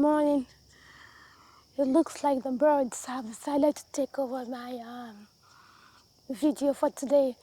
morning. It looks like the birds have decided to take over my video for today,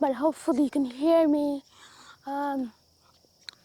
but hopefully you can hear me um,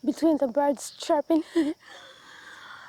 between the birds chirping.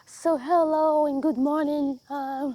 So hello and good morning. I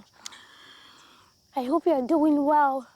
hope you are doing well.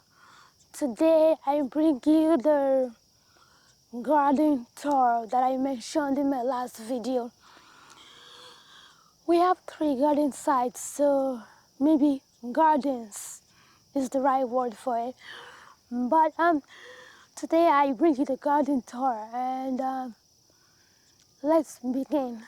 Today I bring you the garden tour that I mentioned in my last video. We have 3 garden sites, so maybe gardens is the right word for it. But today I bring you the garden tour, and let's begin.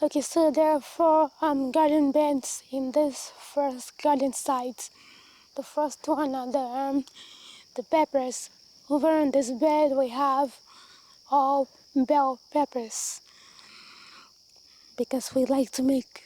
Okay, so there are 4 garden beds in this first garden site. The first one are the peppers. Over on this bed we have all bell peppers because we like to make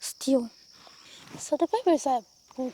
stew. So the peppers are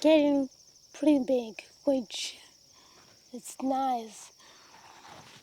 getting pretty big, which is nice.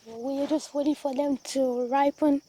We're just waiting for them to ripen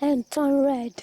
and turn red.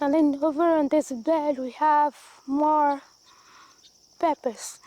And then over on this bed we have more peppers.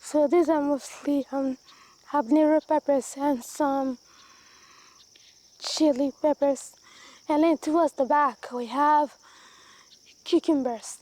So these are mostly habanero peppers and some chili peppers. And then towards the back we have cucumbers.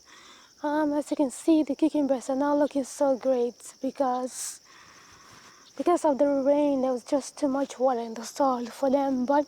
As you can see, the cucumbers are not looking so great because of the rain. There was just too much water in the soil for them, but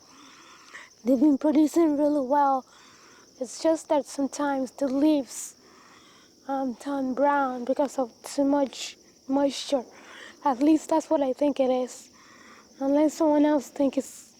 they've been producing really well. It's just that sometimes the leaves turn brown because of too much moisture. At least that's what I think it is, unless someone else thinks it's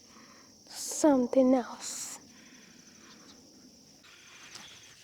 something else.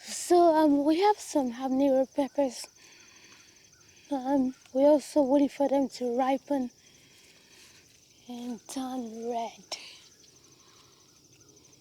So we have some habanero peppers. We also waiting for them to ripen and turn red.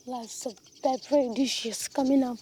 Lots of peppery dishes coming up.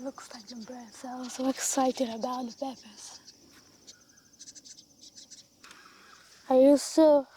Looks like the birds are also excited about the peppers. I also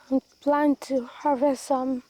plan to harvest some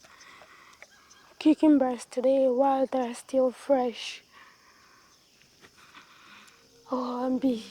cucumbers today while they're still fresh. Oh, it'll be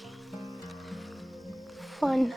fun.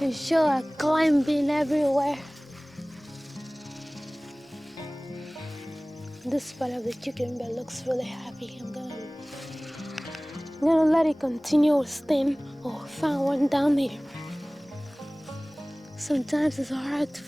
You sure are climbing everywhere. This part of the cucumber looks really happy. I'm gonna let it continue staying. Oh, I found one down there. Sometimes it's hard to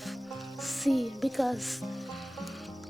see because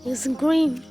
it's green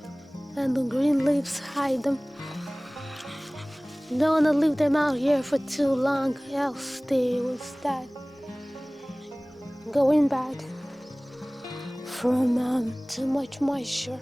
and the green leaves hide them. You don't want to leave them out here for too long, else they will start going bad from too much moisture.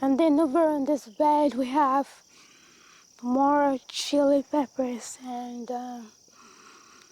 And then over on this bed we have more chili peppers and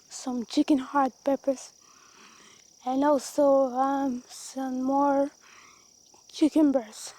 some chicken heart peppers, and also some more cucumbers.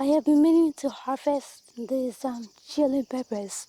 I have been meaning to harvest these chili peppers,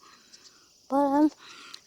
but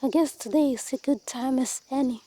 I guess today is a good time as any.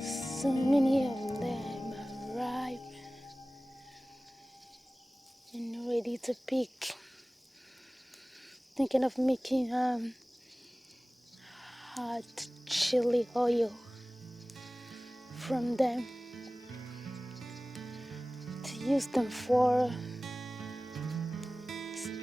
So many of them are ripe and ready to pick. Thinking of making hot chili oil from them to use them for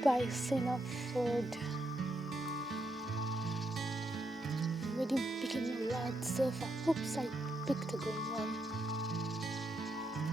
spice enough food. Already picking a lot so far. Oops, I picked a green one.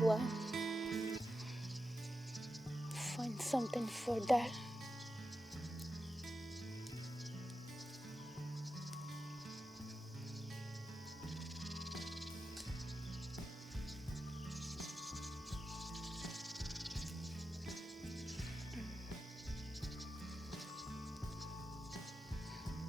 Well, find something for that.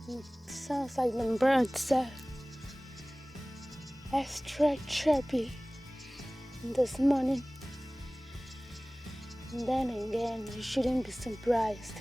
It sounds like the birds are extra chirpy this morning. And then again, you shouldn't be surprised.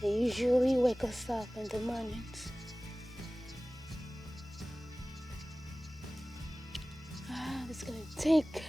They usually wake us up in the mornings. It's gonna take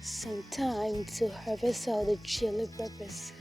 some time to harvest all the chili peppers.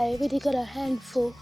I already got a handful.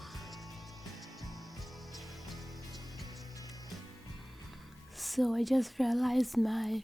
So I just realized my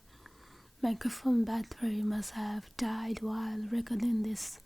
microphone battery must have died while recording this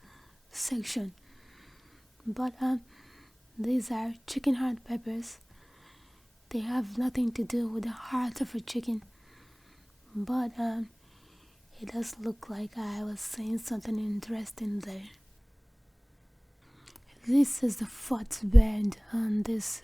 section. But these are chicken heart peppers. They have nothing to do with the heart of a chicken. But it does look like I was saying something interesting there. This is the fourth bed on this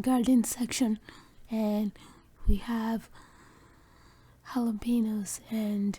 garden section, and we have jalapenos and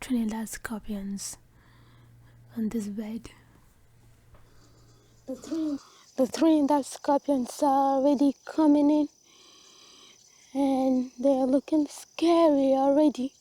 Trinidad scorpions on this bed. The Trinidad scorpions are already coming in, and they're looking scary already.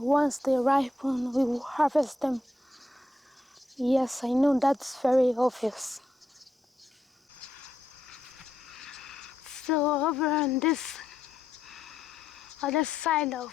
Once they ripen, we will harvest them. Yes, I know that's very obvious. So over on this other side of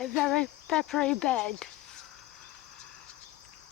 a very peppery bed,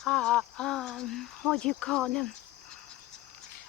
what do you call them?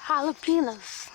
Jalapenos.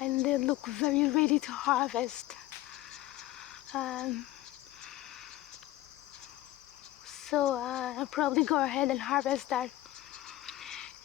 And they look very ready to harvest. So I'll probably go ahead and harvest that.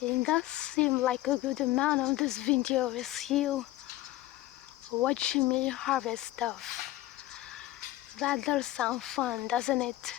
It does seem like a good amount of this video is you watching me harvest stuff. That does sound fun, doesn't it?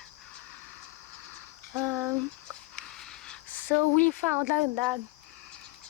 So we found out that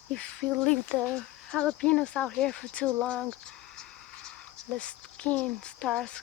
if you leave the jalapenos out here for too long, the skin starts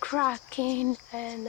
cracking and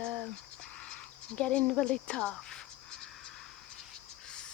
getting really tough.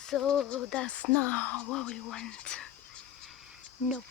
So that's not what we want. Nope.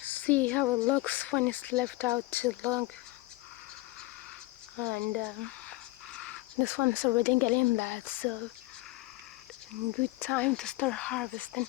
See how it looks when it's left out too long. And this one's already getting that, so good time to start harvesting.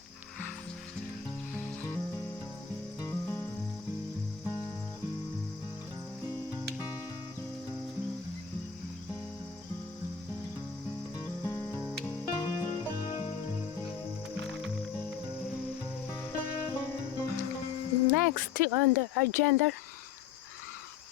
Next on the agenda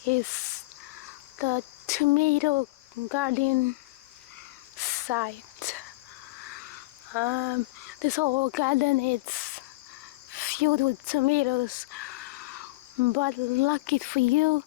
is the tomato garden site. This whole garden is filled with tomatoes, but lucky for you,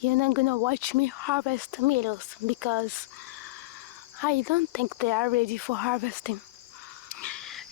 you're not gonna watch me harvest tomatoes because I don't think they are ready for harvesting.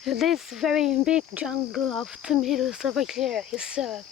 This very big jungle of tomatoes over here is a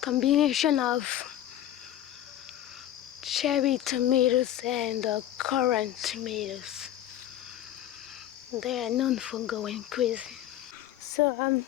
combination of cherry tomatoes and currant tomatoes. They are known for going crazy. So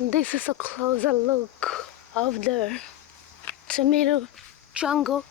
this is a closer look of the tomato jungle.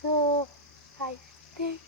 So I think,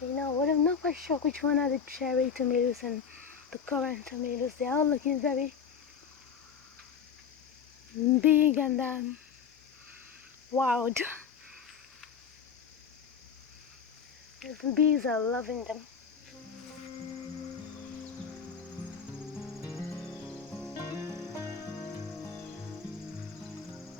you know what, I'm not quite sure which one are the cherry tomatoes and the currant tomatoes. They are looking very big and wild. The bees are loving them.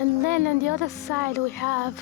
And then on the other side we have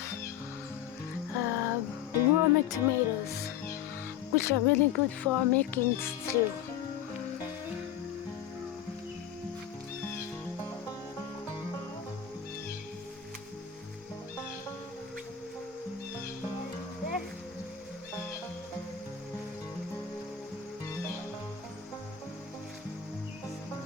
uh, Roma tomatoes, which are really good for making stew.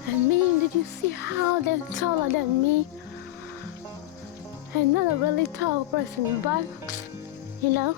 I mean, did you see how they're taller than me? I'm not a really tall person, but you know,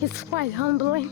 it's quite humbling.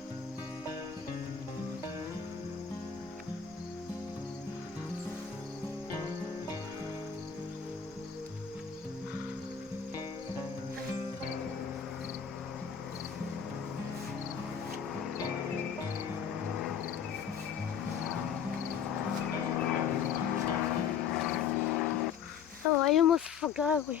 Oh, I almost forgot we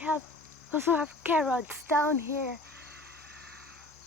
also have carrots down here.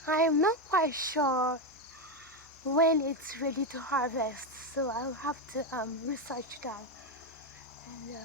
I am not quite sure when it's ready to harvest, so I'll have to research that and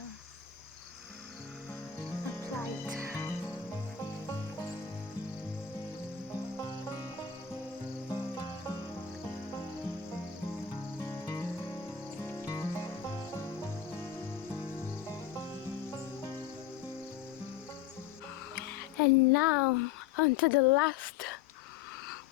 apply it. And now onto the last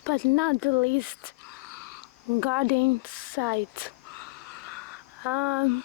but not the least garden site. Um,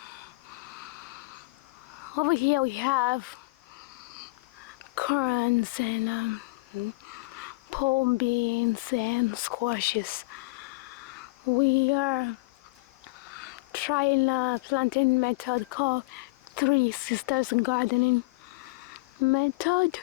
Over here we have corns and palm beans and squashes. We are trying a planting method called Three Sisters Gardening method.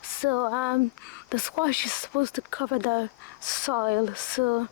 So the squash is supposed to cover the soil so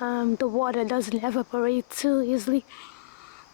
the water doesn't evaporate too easily.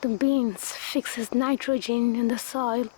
The beans fixes nitrogen in the soil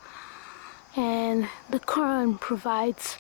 and the corn provides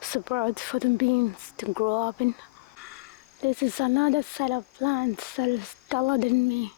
support for the beans to grow up in. This is another set of plants that is taller than me.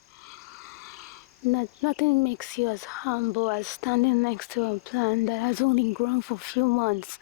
Nothing makes you as humble as standing next to a plant that has only grown for a few months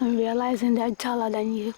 and realizing they're taller than you.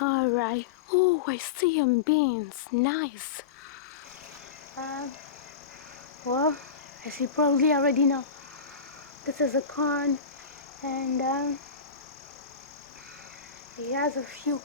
Alright. Oh, I see some beans. Nice. Um, well, as you probably already know, this is a corn and it has a few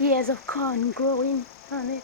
ears of corn growing on it.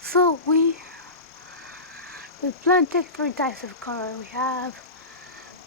So we planted three types of corn. We have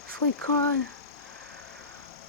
sweet corn,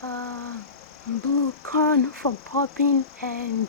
uh, blue corn for popping, and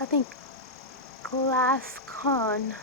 I think glass corn,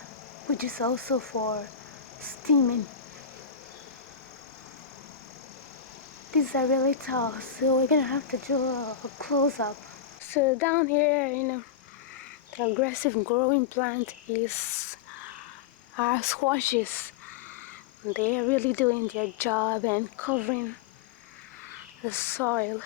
which is also for steaming. These are really tall, so we're gonna have to do a close-up. So down here, the aggressive growing plant is our squashes. They're really doing their job and covering the soil.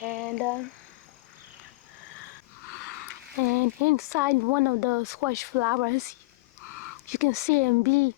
And inside one of the squash flowers, you can see a bee,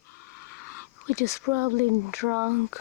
which is probably drunk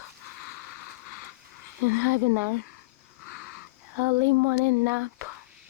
and having a early morning nap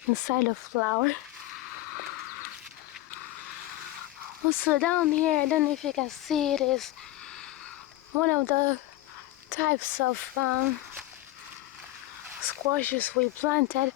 inside the flower. Also down here, I don't know if you can see it, is one of the types of squashes we planted.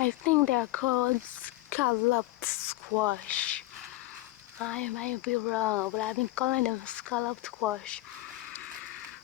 I think they're called scalloped squash. I might be wrong, but I've been calling them scalloped squash.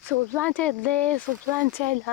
So we planted this, we planted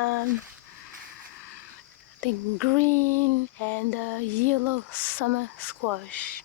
the green and yellow summer squash.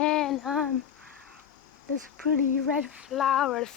and there's pretty red flowers,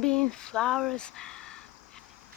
bean flowers.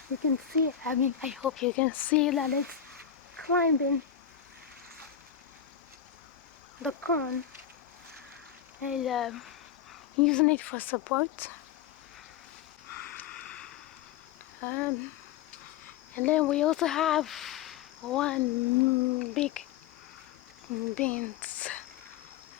You can see, I mean, I hope you can see that it's climbing the cone and using it for support. Um, and then we also have one big beans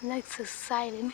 next to siding.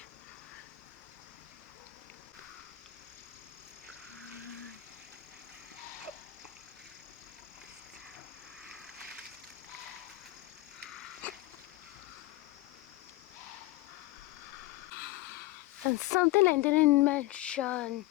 And something I didn't mention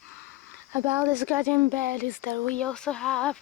about this garden bed is that we also have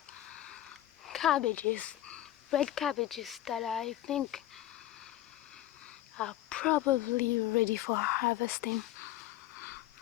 cabbages, red cabbages that I think are probably ready for harvesting.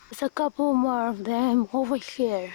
There's a couple more of them over here.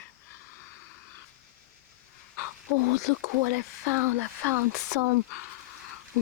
Oh, look what I found. I found some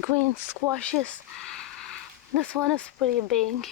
green squashes. This one is pretty big.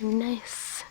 Nice.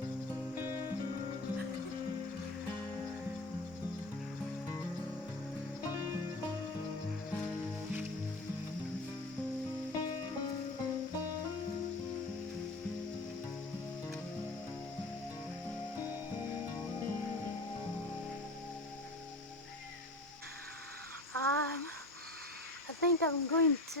I think I'm going to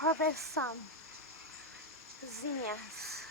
harvest some zinnias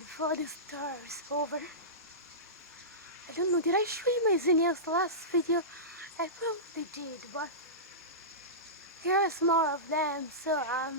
before this tour is over. I don't know, did I show you my zinnias last video? I probably did, but here's more of them. So I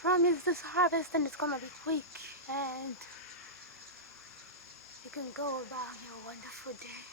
promise this harvest and it's gonna be quick and you can go about your wonderful day.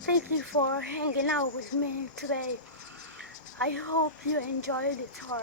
Thank you for hanging out with me today. I hope you enjoyed the tour.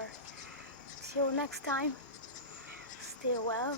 Till next time, stay well.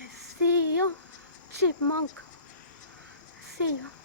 I see you, chipmunk. See you.